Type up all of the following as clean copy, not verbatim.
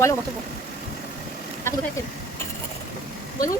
বলো বক্তব্য। কাকে কোথায় আছেন বলুন।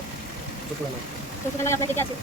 শ্বশুরালয় আপনার কে কে আছে?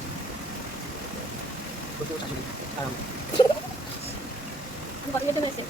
আমি কত জন্য এসেছি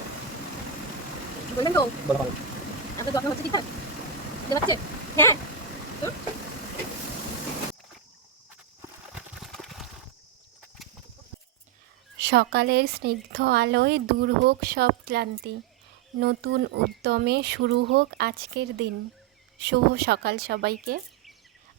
বলবেন তো? আপনার যত্ন হচ্ছে ঠিকঠাক? বুঝতে পারছে? হ্যাঁ। সকালের স্নিগ্ধ আলোয় দূর হোক সব ক্লান্তি, নতুন উদ্যমে শুরু হোক আজকের দিন। শুভ সকাল সবাইকে।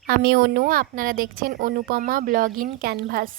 আমি অনু, আপনারা দেখছেন অনুপমা ব্লগ ইন ক্যানভাস।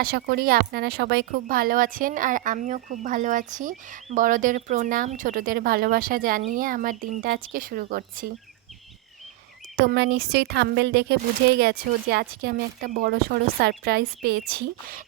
আশা করি আপনারা সবাই খুব ভালো আছেন আর আমিও খুব ভালো আছি। বড়দের প্রণাম, ছোটদের ভালোবাসা জানিয়ে আমার দিনটা আজকে শুরু করছি। তোমরা নিশ্চয়ই থাম্বনেল দেখে বুঝেই গেছো যে আজকে আমি একটা বড় সড়ো সারপ্রাইজ পেয়েছি।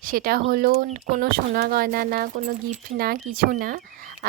সেটা হলো কোনো সোনা গয়না না, কোনো গিফট না, কিছু না।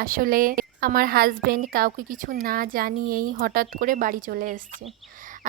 আসলে আমার হাজব্যান্ড কাউকে কিছু না জানিয়েই হঠাৎ করে বাড়ি চলে এসছে।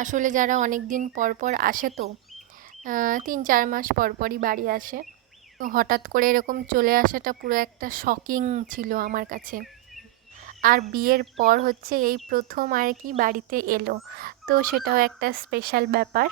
আসলে যারা অনেক দিন পর পর আসে, তো 3-4 মাস পর পরই বাড়ি আসে, তো হঠাৎ করে এরকম চলে আসাটা পুরো একটা শকিং ছিল আমার কাছে। আর বিয়ের পর হচ্ছে এই প্রথম আর কি বাড়িতে এলো, তো সেটাও একটা স্পেশাল ব্যাপার।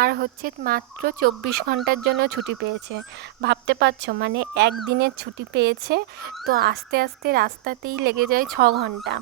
আর হচ্ছে মাত্র 24 ঘন্টার জন্য ছুটি পেয়েছে। ভাবতে পারছো, মানে একদিনের ছুটি পেয়েছে, তো আস্তে আস্তে রাস্তাতেই লেগে যায় 6 ঘন্টা।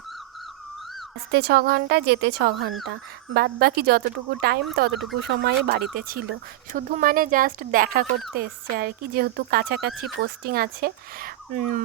আসতে 6 ঘন্টা, যেতে 6 ঘন্টা, বাদ বাকি যতটুকু টাইম ততটুকু সময়ে বাড়িতে ছিল। শুধু মানে জাস্ট দেখা করতে এসছে আর কি, যেহেতু কাছাকাছি পোস্টিং আছে।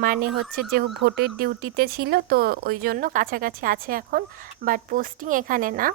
মানে হচ্ছে যে ভোটের ডিউটিতে ছিল, তো ওই জন্য কাছাকাছি আছে এখন। বাট পোস্টিং এখানে না,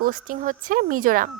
পোস্টিং হচ্ছে মিজোরাম।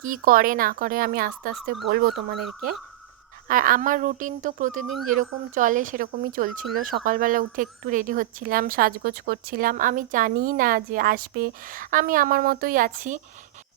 কি করে না করে আমি আস্তে আস্তে বলবো তোমাদেরকে। আর আমার রুটিন তো প্রতিদিন যেরকম চলে সেরকমই চলছিল। সকালবেলা উঠে একটু রেডি হচ্ছিলাম, সাজগোজ করছিলাম, আমি জানিই না যে আসবে। আমি আমার মতোই আছি।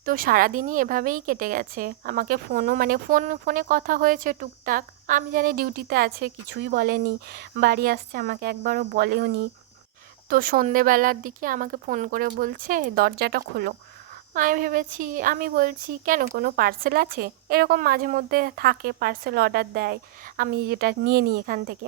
তো সারাদিনই এভাবেই কেটে গেছে। আমাকে ফোনও মানে ফোনে কথা হয়েছে টুকটাক। আমি জানি ডিউটিতে আছে, কিছুই বলেনি। বাড়ি আসছে আমাকে একবারও বলেও নি। তো সন্ধেবেলার দিকে আমাকে ফোন করে বলছে দরজাটা খোলো। আমি ভেবেছি, আমি বলছি কেন, কোনো পার্সেল আছে? এরকম মাঝে মধ্যে থাকে, পার্সেল অর্ডার দেয়, আমি যেটা নিয়ে নিই এখান থেকে।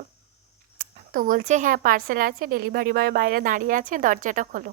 তো বলছে হ্যাঁ পার্সেল আছে, ডেলিভারি বয় বাইরে দাঁড়িয়ে আছে, দরজাটা খোলো।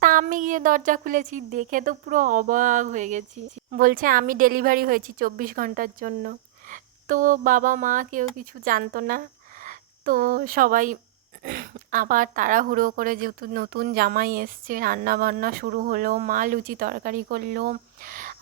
তা আমি গিয়ে দরজা খুলেছি, দেখে তো পুরো অবাক হয়ে গেছি। বলছে আমি ডেলিভারি হয়েছি 24 ঘন্টার জন্য। তো বাবা মা কেউ কিছু জানতো না। তো সবাই আবার তাড়াহুড়ো করে, যেহেতু নতুন জামাই এসছে, রান্না বান্না শুরু হলো, মা লুচি তরকারি করলো,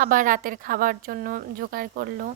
আবার রাতের খাবার জন্য জোগাড় করলো।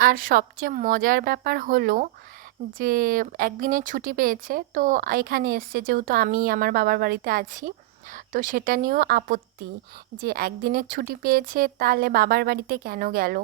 আর সবচেয়ে মজার ব্যাপার হলো যে একদিনের ছুটি পেয়েছে, তো এখানে এসছে, যেহেতু আমি আমার বাবার বাড়িতে আছি, তো সেটা নিয়েও আপত্তি যে একদিনের ছুটি পেয়েছে তাহলে বাবার বাড়িতে কেন গেল,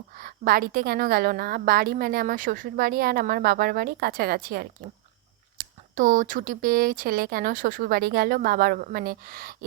বাড়িতে কেন গেল না। বাড়ি মানে আমার শ্বশুর বাড়ি আর আমার বাবার বাড়ি কাছাকাছি আর কি। তো ছুটি পেয়ে ছেলে কেন শ্বশুর বাড়ি গেল, বাবার মানে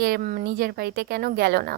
এর নিজের বাড়িতে কেন গেল না।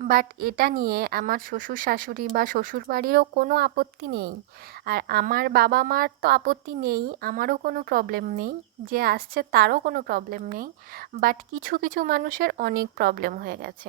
বাট এটা নিয়ে আমার শ্বশুর শাশুড়ি বা শ্বশুর বাড়িরও কোনো আপত্তি নেই। আর আমার বাবা মার তো আপত্তি নেই, আমারও কোনো প্রবলেম নেই, যে আসছে তারও কোনো প্রবলেম নেই। বাট কিছু কিছু মানুষের অনেক প্রবলেম হয়ে গেছে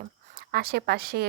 আশেপাশে।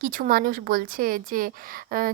কিছু মানুষ বলছে যে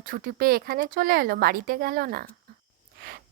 ছুটি পেয়ে এখানে চলে এলো, বাড়িতে গেল না।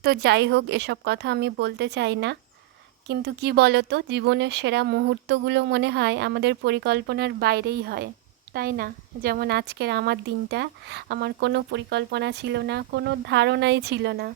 তো যাই হোক, এসব কথা আমি বলতে চাই না। কিন্তু কি বলো তো, জীবনের সেরা মুহূর্তগুলো মনে হয় আমাদের পরিকল্পনার বাইরেই হয়, তাই না? যেমন আজকের আমার দিনটা, আমার কোনো পরিকল্পনা ছিল না, কোনো ধারণাই ছিল না।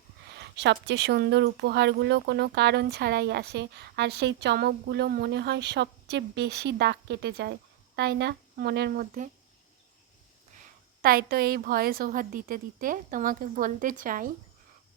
সবচেয়ে সুন্দর উপহারগুলো কোনো কারণ ছাড়াই আসে, আর সেই চমকগুলো মনে হয় সবচেয়ে বেশি দাগ কেটে যায়, তাই না, মনের মধ্যে? তাই তো এই ভয়েস ওভার দিতে দিতে তোমাকে বলতে চাই,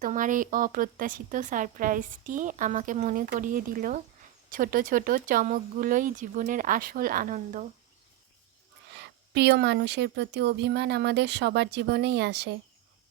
তোমার এই অপ্রত্যাশিত সারপ্রাইজটি আমাকে মনে করিয়ে দিল ছোট ছোট চমকগুলোই জীবনের আসল আনন্দ। প্রিয় মানুষের প্রতি অভিমান আমাদের সবার জীবনেই আসে,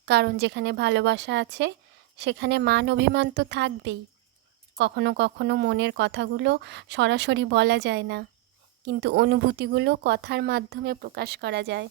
কারণ যেখানে ভালোবাসা আছে সেখানে মান অভিমান তো থাকবেই। কখনো কখনো মনের কথাগুলো সরাসরি বলা যায় না, কিন্তু অনুভূতিগুলো কথার মাধ্যমে প্রকাশ করা যায়,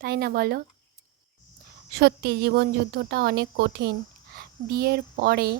তাই না বলো? সত্যি জীবন যুদ্ধটা অনেক কঠিন। বিয়ের পরে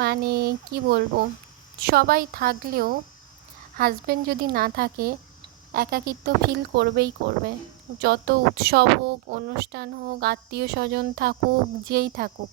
মানে কি বলবো, সবাই থাকলেও হাজবেন্ড যদি না থাকে একাকিত্ব ফিল করবেই করবে। যত উৎসব হোক, অনুষ্ঠান হোক, আত্মীয় স্বজন থাকুক, যেই থাকুক,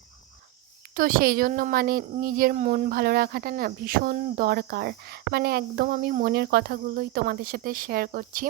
তো সেই জন্য মানে নিজের মন ভালো রাখাটা না ভীষণ দরকার। মানে একদম আমি মনের কথাগুলোই তোমাদের সাথে শেয়ার করছি।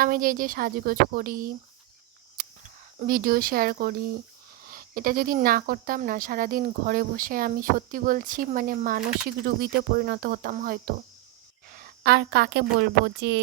আমি যে সাজগোজ করি, ভিডিও শেয়ার করি, এটা যদি না করতাম না, সারাদিন ঘরে বসে আমি সত্যি বলছি মানে মানসিক রোগীতে পরিণত হতাম হয়তো। আর কাকে বলবো যে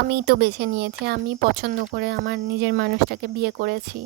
আমি তো বেছে নিয়েছি, আমি পছন্দ করে আমার নিজের মানুষটাকে বিয়ে করেছি।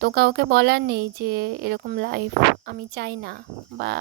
তো কাউকে বলার নেই যে এরকম লাইফ আমি চাই না বা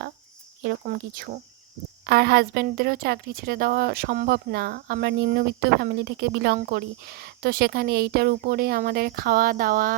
এরকম কিছু। আর হাজব্যান্ডদেরও চাকরি ছেড়ে দেওয়া সম্ভব না। আমরা নিম্নবিত্ত ফ্যামিলি থেকে বিলং করি, তো সেখানে এইটার উপরে আমাদের খাওয়া দাওয়া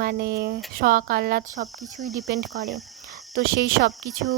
মানে শখ আহ্লাদ সব কিছুই ডিপেন্ড করে। তো সেই সব কিছু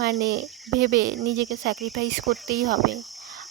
মানে ভেবে নিজেকে স্যাক্রিফাইস করতেই হবে।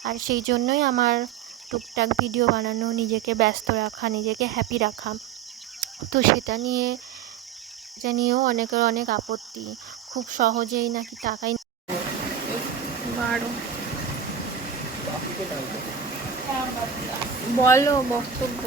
আর সেই জন্যই আমার টুকটাক ভিডিও বানানো, নিজেকে ব্যস্ত রাখা, নিজেকে হ্যাপি রাখা। তো সেটা নিয়েও অনেকের অনেক আপত্তি, খুব সহজেই নাকি টাকাই বলো বক্তব্য।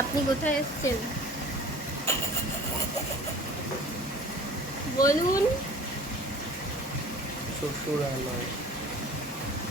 আপনি কোথায় এসেছেন বলুন? শ্বশুরালয়।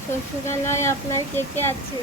শ্বশুরালয় আপনার কে কে আছে?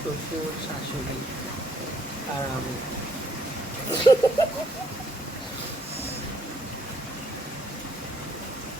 শ্বশুর, শাশুড়ি আর আমি।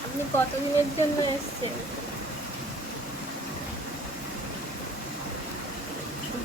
আপনি কতদিনের জন্য এসেছেন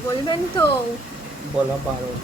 বলবেন তো? বলা বারণ।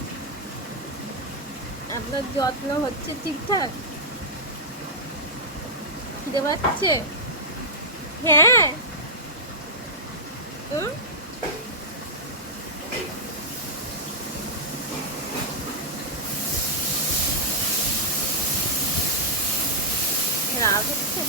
আপনার যত্ন হচ্ছে ঠিকঠাক? খিদে পাচ্ছে? হ্যাঁ। রাগ হচ্ছে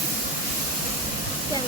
কেন?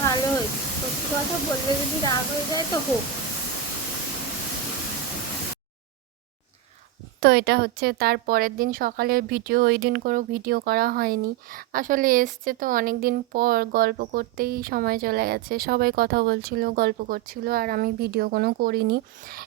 ভালো হয়েছে, সত্যি কথা বললে যদি রাগ হয়ে যায় তো হোক। তো এটা হচ্ছে তার পরের দিন সকালের ভিডিও। ওই দিন কোনো ভিডিও করা হয়নি, আসলে এসছে তো অনেক দিন পর, গল্প করতেই সময় চলে গেছে। সবাই কথা বলছিল, গল্প করছিল, আর আমি ভিডিও কোনো করিনি।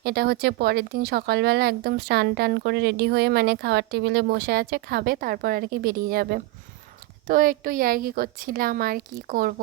এটা হচ্ছে পরের দিন সকালবেলা একদম স্নান টান করে রেডি হয়ে মানে খাওয়ার টেবিলে বসে আছে, খাবে তারপর আর কি বেরিয়ে যাবে। তো একটু ইয়ার্কি করছিলাম, আর কি করব,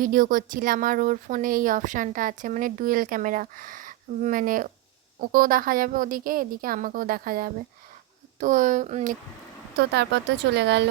ভিডিও করছিলাম। আর ওর ফোনে এই অপশানটা আছে মানে ডুয়েল ক্যামেরা, মানে ওকেও দেখা যাবে ওদিকে, এদিকে আমাকেও দেখা যাবে। তো তো তারপর তো চলে গেল।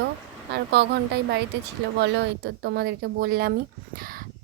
আর ঘন্টায় বাড়িতে ছিল বলো, এই তো তোমাদেরকে বললামই।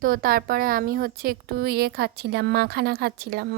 তো তারপরে আমি হচ্ছে একটু খাচ্ছিলাম,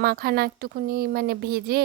মাখানা একটুখানি মানে ভেজে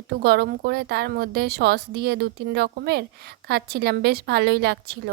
একটু গরম করে তার মধ্যে সস দিয়ে 2-3 রকমের খাচ্ছিলাম, বেশ ভালোই লাগছিল।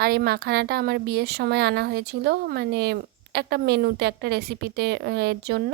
আর এই মাখানাটা আমার বিয়ের সময় আনা হয়েছিল, মানে একটা মেনুতে, একটা রেসিপিতে এর জন্য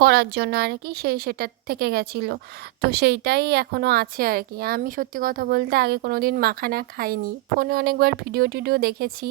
করার জন্য আর কি, সেটা থেকে গেছিলো। তো সেইটাই এখনও আছে আর কি। আমি সত্যি কথা বলতে আগে কোনো দিন মাখানা খাইনি, ফোনে অনেকবার ভিডিও টিডিও দেখেছি,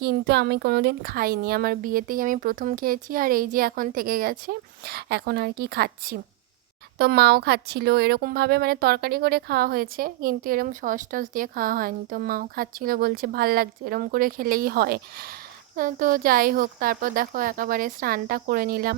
কিন্তু আমি কোনো দিন খাইনি। আমার বিয়েতেই আমি প্রথম খেয়েছি, আর এই যে এখন থেকে গেছে, এখন আর কি খাচ্ছি। তো মাও খাচ্ছিল এরকমভাবে, মানে তরকারি করে খাওয়া হয়েছে, কিন্তু এরকম সস টস দিয়ে খাওয়া হয়নি। তো মাও খাচ্ছিল, বলছে ভাল লাগছে, এরকম করে খেলেই হয়। তো যাই হোক, তারপর দেখো একেবারে স্নানটা করে নিলাম।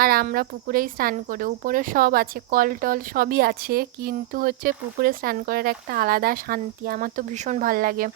আর আমরা পুকুরেই স্নান করি, উপরে সব আছে, কল টল সবই আছে, কিন্তু হচ্ছে পুকুরে স্নান করার একটা আলাদা শান্তি, আমার তো ভীষণ ভাল লাগে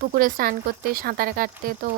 পুকুরে স্নান করতে, সাঁতার কাটতে। তো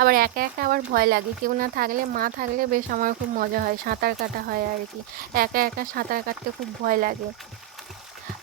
আবার একা একা আবার ভয় লাগে, কেউ না থাকলে, মা থাকলে বেশ আমার খুব মজা হয়, সাঁতার কাটা হয় আর কি। একা একা সাঁতার কাটতে খুব ভয় লাগে।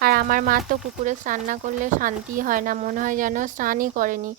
আর আমার মা তো পুকুরে স্নান না করলে শান্তি হয় না, মনে হয় যেন স্নানই করেনি।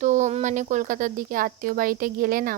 তো মানে কলকাতার দিকে আত্মীয় বাড়িতে গেলে না,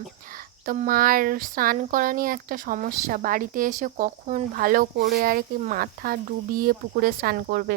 তো মার স্নান করা নিয়ে একটা সমস্যা, বাড়িতে এসে কখন ভালো করে আর কি মাথা ডুবিয়ে পুকুরে স্নান করবে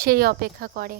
সেই অপেক্ষা করে।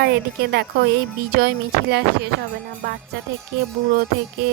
আর এদিকে দেখো এই বিজয় মিছিল আর শেষ হবে না, বাচ্চা থেকে বুড়ো থেকে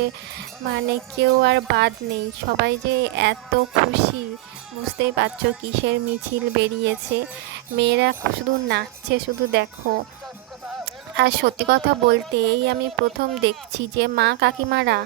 মানে কেউ আর বাদ নেই, সবাই যে এত খুশি বুঝতেই পারছো কিসের মিছিল বেরিয়েছে। মেয়েরা শুধু নাচছে, শুধু দেখো। আর সত্যি কথা বলতে এই আমি প্রথম দেখছি যে মা কাকিমারা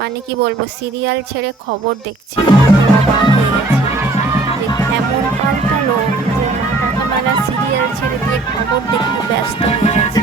মানে কি বলবো সিরিয়াল ছেড়ে খবর দেখছে। অবাক হয়ে গেছে যে এমন পাল্টালো যে মা কাকিমারা সিরিয়াল ছেড়ে দিয়ে খবর দেখতে ব্যস্ত হয়ে গেছে।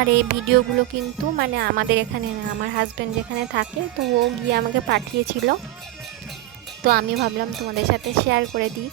আর এই ভিডিওগুলো কিন্তু মানে আমাদের এখানে না, আমার হাজব্যান্ড যেখানে থাকে তো ও গিয়ে আমাকে পাঠিয়েছিল। তো আমি ভাবলাম তোমাদের সাথে শেয়ার করে দিই,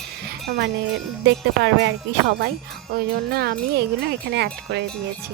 মানে দেখতে পারবে আর কি সবাই, ওই জন্য আমি এগুলো এখানে অ্যাড করে দিয়েছি।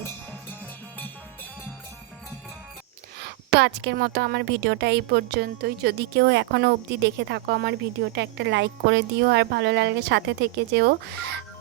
তো আজকের মতো আমার ভিডিওটা এই পর্যন্তই। যদি কেউ এখনও অবধি দেখে থাকো আমার ভিডিওটা, একটা লাইক করে দিও, আর ভালো লাগলে সাথে থেকে যেও।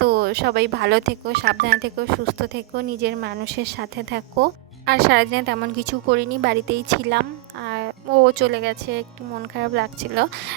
তো সবাই ভালো থেকো, সাবধানে থেকো, সুস্থ থেকো, নিজের মানুষের সাথে থাকো। আর সারাদিনে তেমন কিছু করিনি, বাড়িতেই ছিলাম। আর ও চলে গেছে, একটু মন খারাপ লাগছিল,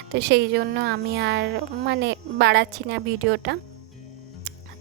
তো সেই জন্য আমি আর মানে বাড়াচ্ছি না ভিডিওটা।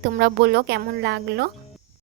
তোমরা বলো কেমন লাগলো।